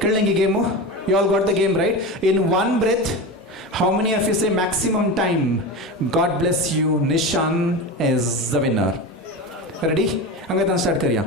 Kellengi game. You all got the game, right? In one breath, how many of you say maximum time? God bless you, Nishan is the winner. Ready? Hanga start kariya.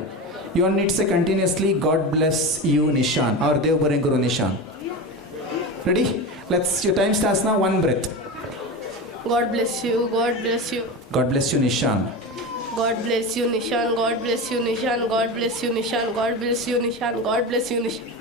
You all need to say continuously, God bless you, Nishan. Or Dev Baring Guru Nishan. Ready? Your time starts now. One breath. God bless you. God bless you. God bless you, Nishan. God bless you, Nishan. God bless you, Nishan. God bless you, Nishan. God bless you, Nishan. God bless you, Nishan.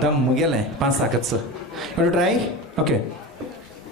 Dam mugele. 5 seconds. You want to try? Okay.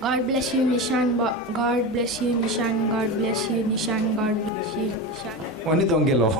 God bless you, Nishan. God bless you, Nishan. God bless you, Nishan. God bless you, Nishan. Only dongelo.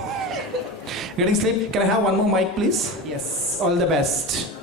Getting sleep? Can I have one more mic, please? Yes. All the best.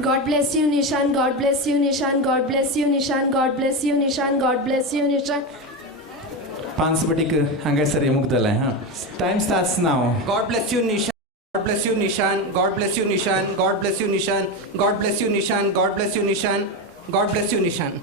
God bless you, Nishan. God bless you, Nishan. God bless you, Nishan. God bless you, Nishan. God bless you, Nishan. 5 बटिक हंगे sir मुग्दल है हाँ. Time starts now. God bless you, Nishan. God bless you, Nishan. God bless you, Nishan. God bless you, Nishan. God bless you, Nishan. God bless you, Nishan. God bless you, Nishan.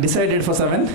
Decided for 7.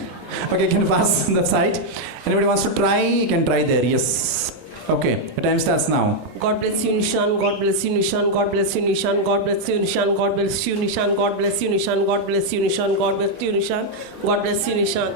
Okay, can pass that side. Anybody wants to try? You can try there. Yes. Okay, the time starts now. God bless you, Nishan. God bless you, Nishan. God bless you, Nishan. God bless you, Nishan. God bless you, Nishan. God bless you, Nishan. God bless you, Nishan. God bless you, Nishan. God bless you, Nishan.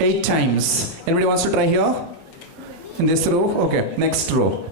8 times. Anybody wants to try here? In this row? Okay, next row.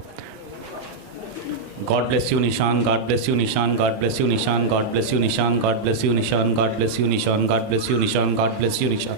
God bless you, Nishan. God bless you, Nishan. God bless you, Nishan. God bless you, Nishan. God bless you, Nishan. God bless you, Nishan. God bless you, Nishan. God bless you, Nishan.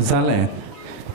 Zale.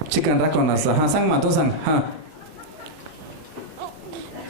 Chicken rakonasa. हाँ सांग मातो सांग हाँ.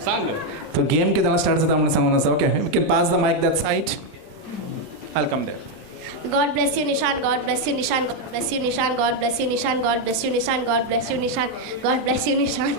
Sang. तो game के दाला start से दामने सांगोना सा. Okay, we can pass the mic that side. I'll come there. God bless you, Nishan. God bless you, Nishan. God bless you, Nishan. God bless you, Nishan. God bless you, Nishan. God bless you, Nishan. God bless you, Nishan.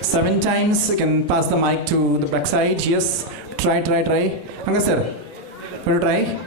7 times. You can pass the mic to the back side. Yes. Try. Hanga sir. Want to try?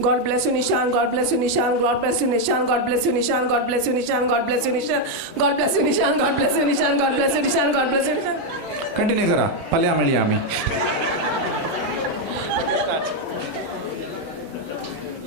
God bless you, Nishan. God bless you, Nishan. God bless you, Nishan. God bless you, Nishan. God bless you, Nishan. God bless you, Nishan. God bless you, Nishan. God bless you, Nishan. God bless you, Nishan. God bless you, Nishan. Continue करा. पल्या मलिया में.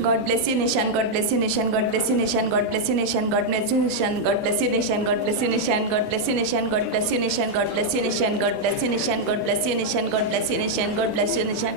God bless you, Nishan. God bless you, Nishan. God bless you, Nishan. God bless you, Nishan. God bless you, Nishan. God bless you, Nishan. God bless you, Nishan. God bless you, Nishan. God bless you, Nishan. God bless you, Nishan. God bless you, Nishan. God bless you, Nishan. God bless you, Nishan. God bless you, Nishan.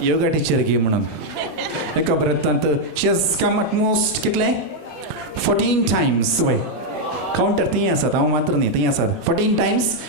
Yoga teacher की म्हणून. एक बरतंत. She has come at most कितले? 14 times. वय. Counter तीन असतात. आव मात्र नाही. तीन असतात. 14 times.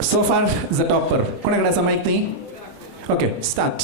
So far the topper. कोणाकडे असा माहित नाही? Okay, start.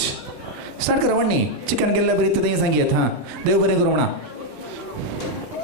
Start करा वणी. चिकन गेल्ला बरी तर तीन सांगित हां. देव बरे करू म्हणा.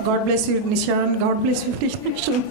God bless you, Nishan. God bless you, Nishan.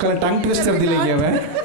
कल टंग ट्विस्टर दिले गया है.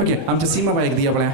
Okay, आमच्या सीमा बाईक दिया पड़ा.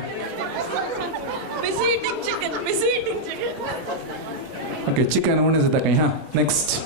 Busy eating chicken. Busy eating chicken. Okay, chicken होने से तक हाँ. Next.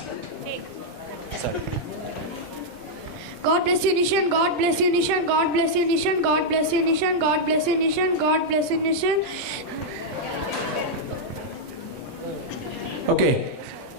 God bless you, Nishan. God bless you, Nishan. God bless you, Nishan. God bless you, Nishan. God bless you, Nishan. God bless you, Nishan. Okay.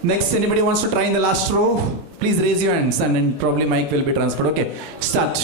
Next, anybody wants to try in the last row? Please raise your hands and then probably mic will be transferred. Okay, start.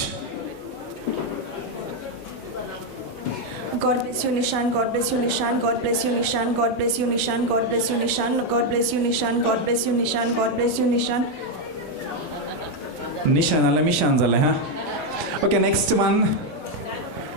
God bless you, Nishan. God bless you, Nishan. God bless you, Nishan. God bless you, Nishan. God bless you, Nishan. God bless you, Nishan. God bless you, Nishan. God bless you, Nishan. Nishan ala Mishan zale, huh? Okay, next one.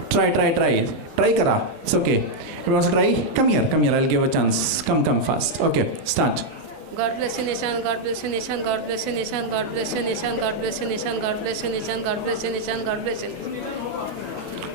Try. Try kara. It's okay. You want to try? Come here. I'll give a chance. Come fast. Okay, start. God bless you, Nishan. God bless you, Nishan. God bless you, Nishan. God bless you, Nishan. God bless you, Nishan. God bless you, Nishan. God bless you, Nishan. God bless you.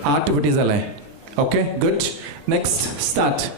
Activities alai. Okay, good. Next, start.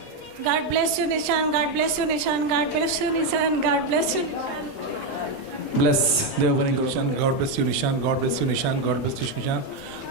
God bless you, Nishan. God bless you, Nishan. God bless you, Nishan. God bless you. Bless. Devabaring Guru. God bless you, Nishan. God bless you, Nishan. God bless you, Nishan.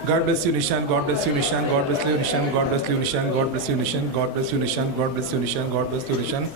God bless you, Nishan. God bless you, Nishan. God bless you, Nishan. God bless you, Nishan. God bless you, Nishan. God bless you, Nishan. God bless you, Nishan. God bless you, Nishan.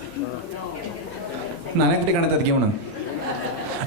Nanak ठिकाणी त्यात घेऊन.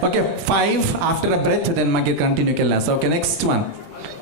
Okay, 5 after a breath, then मागे continue केला. So okay, next one.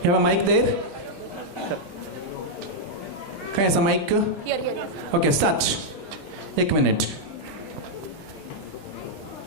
You have a mic there? काय असा mic? Here. Okay, start. 1 minute.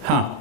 हाँ.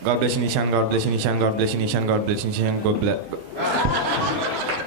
God bless you, Nishan. God bless you, Nishan. God bless you, Nishan. God bless you, Nishan. God bless.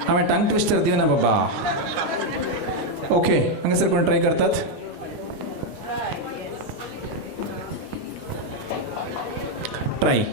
आम्ही tongue twister देऊ ना बाबा. Okay हांगा sir कोण try करतात? Try.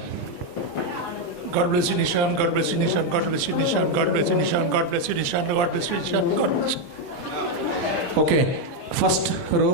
God bless you, Nishan. God bless you, Nishan. God bless you, Nishan. God bless you, Nishan. God bless you, Nishan. God bless you, Nishan. God bless you. Okay first row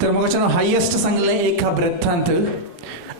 तर मग highest सांगलें एक ब्रेथांत.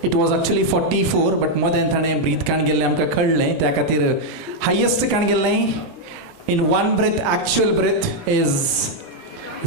It was actually 44 but मदें ताणें breathe काण गेल्लें आमकां कळ्ळें त्या खातीर हायेस्ट काण गेल्लें in one breath actual breath is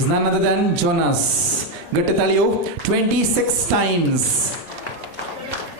none other than Jonas. गट्टे ताळयो 26 टायम्स.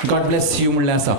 गॉड ब्लेस यू म्हणलें आसा.